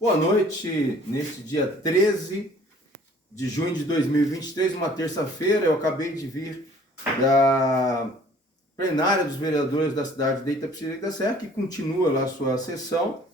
Boa noite, neste dia 13 de junho de 2023, uma terça-feira. Eu acabei de vir da plenária dos vereadores da cidade de Itapecerica da Serra, que continua lá a sua sessão.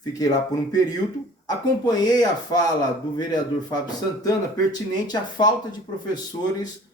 Fiquei lá por um período. Acompanhei a fala do vereador Fábio Santana pertinente à falta de professores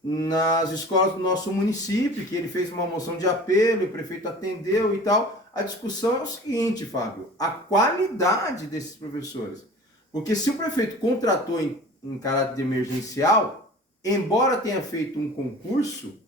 nas escolas do nosso município, que ele fez uma moção de apelo e o prefeito atendeu e tal. A discussão é o seguinte, Fábio, a qualidade desses professores. Porque se o prefeito contratou em caráter de emergencial, embora tenha feito um concurso,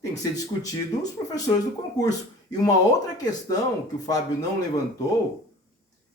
tem que ser discutido os professores do concurso. E uma outra questão que o Fábio não levantou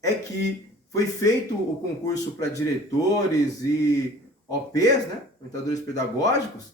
é que foi feito o concurso para diretores e OPs, né, orientadores pedagógicos.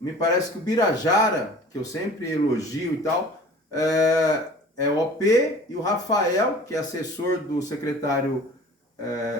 Me parece que o Birajara, que eu sempre elogio e tal, é o OP, e o Rafael, que é assessor do secretário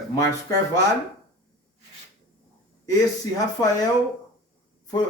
Márcio Carvalho. Esse Rafael,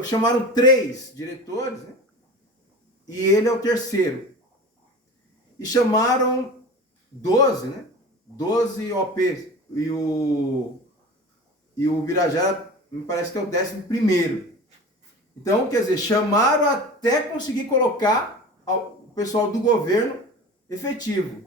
chamaram 3 diretores, né? E ele é o terceiro. E chamaram 12, né? 12 OPs. E o Birajara, me parece que é o 11º. Então, quer dizer, chamaram até conseguir colocar o pessoal do governo efetivo.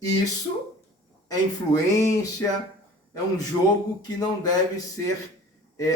Isso é influência, é um jogo que não deve ser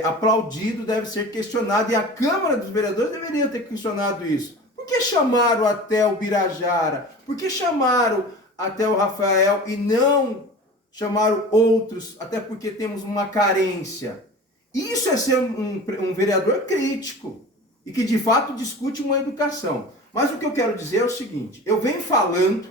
aplaudido, deve ser questionado. E a Câmara dos Vereadores deveria ter questionado isso. Por que chamaram até o Birajara? Por que chamaram até o Rafael e não chamaram outros? Até porque temos uma carência. Isso é ser um vereador crítico e que de fato discute uma educação. Mas o que eu quero dizer é o seguinte: eu venho falando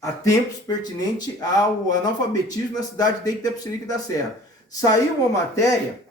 há tempos pertinente ao analfabetismo na cidade de Itapecerica da Serra. Saiu uma matéria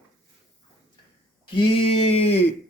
que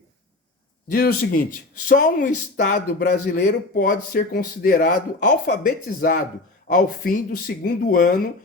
diz o seguinte: só um estado brasileiro pode ser considerado alfabetizado ao fim do 2º ano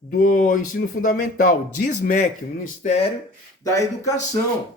do ensino fundamental, diz MEC, o Ministério da Educação.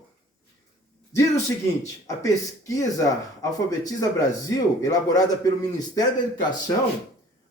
Diz o seguinte: a pesquisa Alfabetiza Brasil, elaborada pelo Ministério da Educação,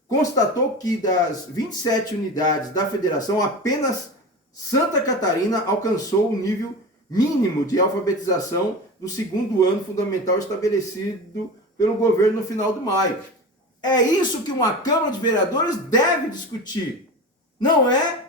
constatou que das 27 unidades da federação, apenas Santa Catarina alcançou o nível mínimo de alfabetização do 2º ano fundamental estabelecido pelo governo no final de maio. É isso que uma Câmara de Vereadores deve discutir. Não é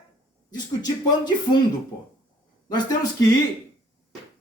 discutir pano de fundo, pô. Nós temos que ir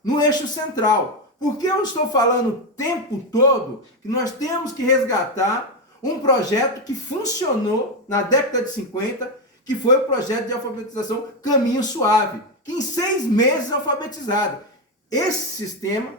no eixo central. Por que eu estou falando o tempo todo que nós temos que resgatar um projeto que funcionou na década de 50, que foi o projeto de alfabetização Caminho Suave, que em 6 meses é alfabetizado. Esse sistema,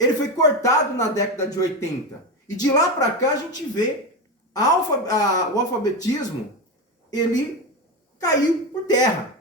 ele foi cortado na década de 80. E de lá para cá a gente vê o alfabetismo, ele caiu por terra,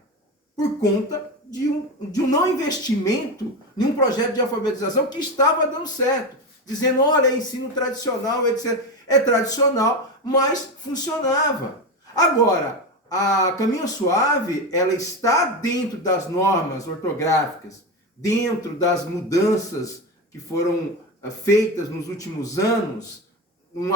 por conta de um não investimento em um projeto de alfabetização que estava dando certo. Dizendo, olha, é ensino tradicional, etc. É tradicional, mas funcionava. Agora, a Caminho Suave, ela está dentro das normas ortográficas, dentro das mudanças que foram feitas nos últimos anos, um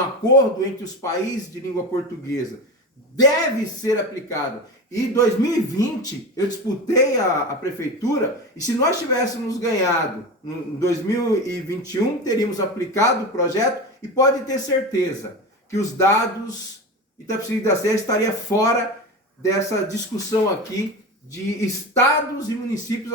acordo entre os países de língua portuguesa, deve ser aplicado. E em 2020, eu disputei a prefeitura, e se nós tivéssemos ganhado em 2021, teríamos aplicado o projeto, e pode ter certeza que os dados Itapecerica da Serra estaria fora dessa discussão aqui de estados e municípios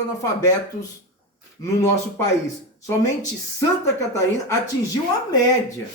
analfabetos no nosso país. Somente Santa Catarina atingiu a média.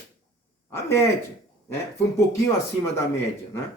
A média, né? Foi um pouquinho acima da média, né?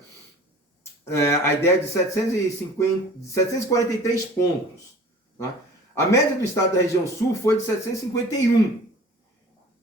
A ideia de 743 pontos. Né? A média do estado da região sul foi de 751,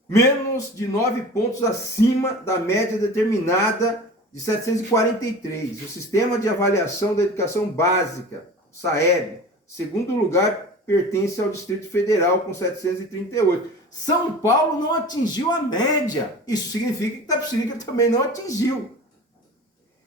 menos de 9 pontos acima da média determinada de 743. O Sistema de Avaliação da Educação Básica, SAEB, segundo lugar, pertence ao Distrito Federal, com 738. São Paulo não atingiu a média. Isso significa que Itapecerica também não atingiu.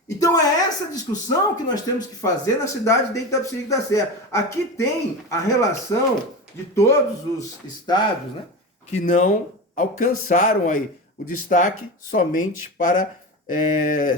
Então é essa discussão que nós temos que fazer na cidade de Itapecerica da Serra. Aqui tem a relação de todos os estados, né, que não alcançaram aí o destaque somente para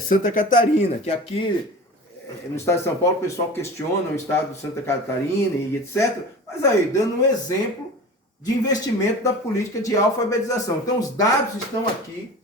Santa Catarina, que aqui no estado de São Paulo o pessoal questiona o estado de Santa Catarina e etc. Mas aí, dando um exemplo de investimento da política de alfabetização. Então, os dados estão aqui.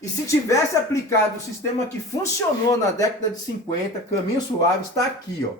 E se tivesse aplicado o sistema que funcionou na década de 50, Caminho Suave, está aqui, ó.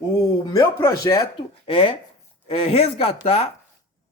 O meu projeto é resgatar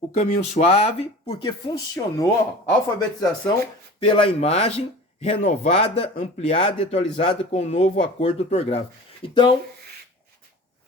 o Caminho Suave, porque funcionou a alfabetização pela imagem renovada, ampliada e atualizada com o novo acordo ortográfico. Então,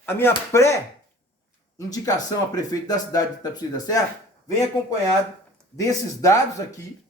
a minha pré-indicação a prefeito da cidade de Itapecerica da Serra vem acompanhado desses dados aqui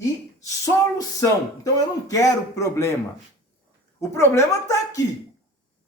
e solução. Então, eu não quero problema. O problema está aqui.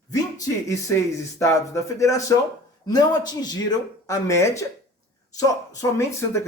26 estados da federação não atingiram a média, somente Santa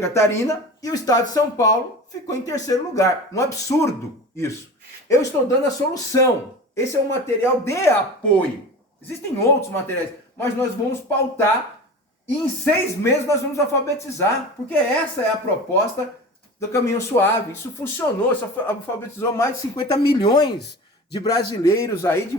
Catarina e o estado de São Paulo ficou em terceiro lugar. Um absurdo isso. Eu estou dando a solução. Esse é um material de apoio. Existem outros materiais, mas nós vamos pautar e em 6 meses nós vamos alfabetizar, porque essa é a proposta do Caminho Suave. Isso funcionou, isso alfabetizou mais de 50 milhões de brasileiros aí de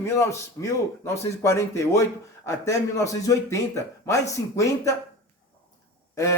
1948 até 1980. Mais de 50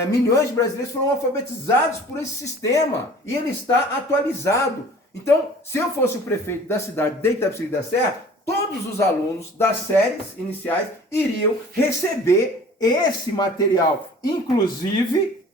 milhões de brasileiros foram alfabetizados por esse sistema e ele está atualizado. Então, se eu fosse o prefeito da cidade de Itapecerica da Serra, todos os alunos das séries iniciais iriam receber esse material, inclusive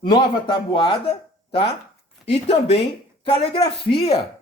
nova tabuada, tá? E também caligrafia.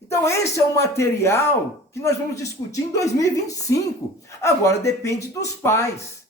Então, esse é o material que nós vamos discutir em 2025. Agora, depende dos pais.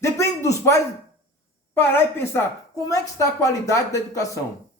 Depende dos pais parar e pensar, como é que está a qualidade da educação?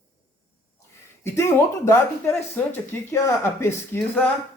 E tem outro dado interessante aqui que a pesquisa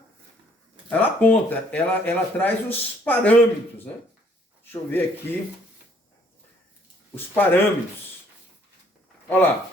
ela aponta, ela traz os parâmetros, né? Deixa eu ver aqui os parâmetros. Olha lá.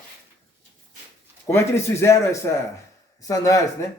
Como é que eles fizeram essa análise, né?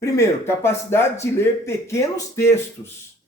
Primeiro, capacidade de ler pequenos textos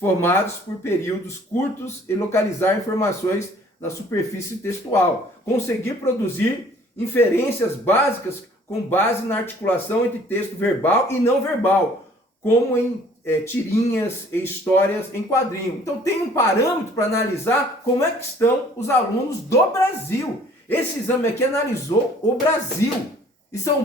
formados por períodos curtos e localizar informações na superfície textual. Conseguir produzir inferências básicas com base na articulação entre texto verbal e não verbal, como em tirinhas e histórias em quadrinho. Então tem um parâmetro para analisar como é que estão os alunos do Brasil. Esse exame aqui analisou o Brasil. E São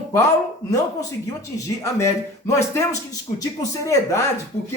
Paulo não conseguiu atingir a média. Nós temos que discutir com seriedade, porque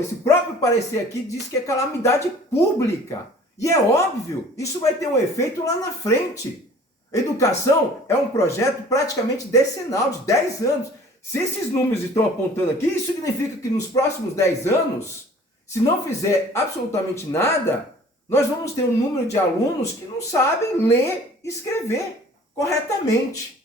esse próprio parecer aqui diz que é calamidade pública. E é óbvio, isso vai ter um efeito lá na frente. Educação é um projeto praticamente decenal, de 10 anos. Se esses números estão apontando aqui, isso significa que nos próximos 10 anos, se não fizer absolutamente nada, nós vamos ter um número de alunos que não sabem ler e escrever corretamente.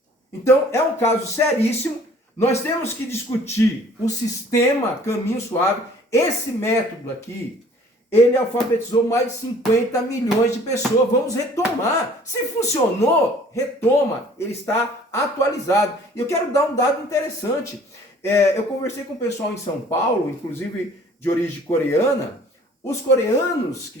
Então, é um caso seríssimo. Nós temos que discutir o sistema Caminho Suave. Esse método aqui, ele alfabetizou mais de 50 milhões de pessoas. Vamos retomar. Se funcionou, retoma. Ele está atualizado. E eu quero dar um dado interessante. Eu conversei com o pessoal em São Paulo, inclusive de origem coreana. Os coreanos que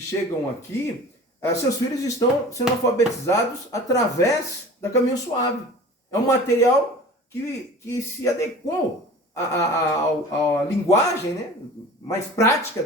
chegam aqui, seus filhos estão sendo alfabetizados através da Caminho Suave. É um material que se adequou à linguagem, né, mais prática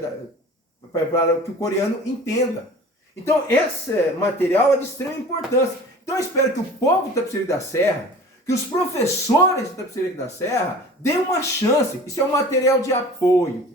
para que o coreano entenda. Então, esse material é de extrema importância. Então, eu espero que o povo de Itapecerica da Serra, que os professores de Itapecerica da Serra, dêem uma chance. Isso é um material de apoio,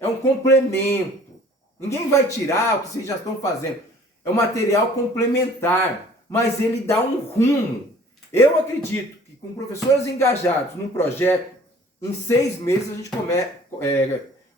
é um complemento. Ninguém vai tirar o que vocês já estão fazendo. É um material complementar, mas ele dá um rumo. Eu acredito que com professores engajados num projeto, em 6 meses a gente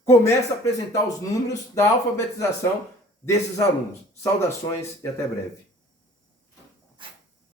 começa a apresentar os números da alfabetização desses alunos. Saudações e até breve.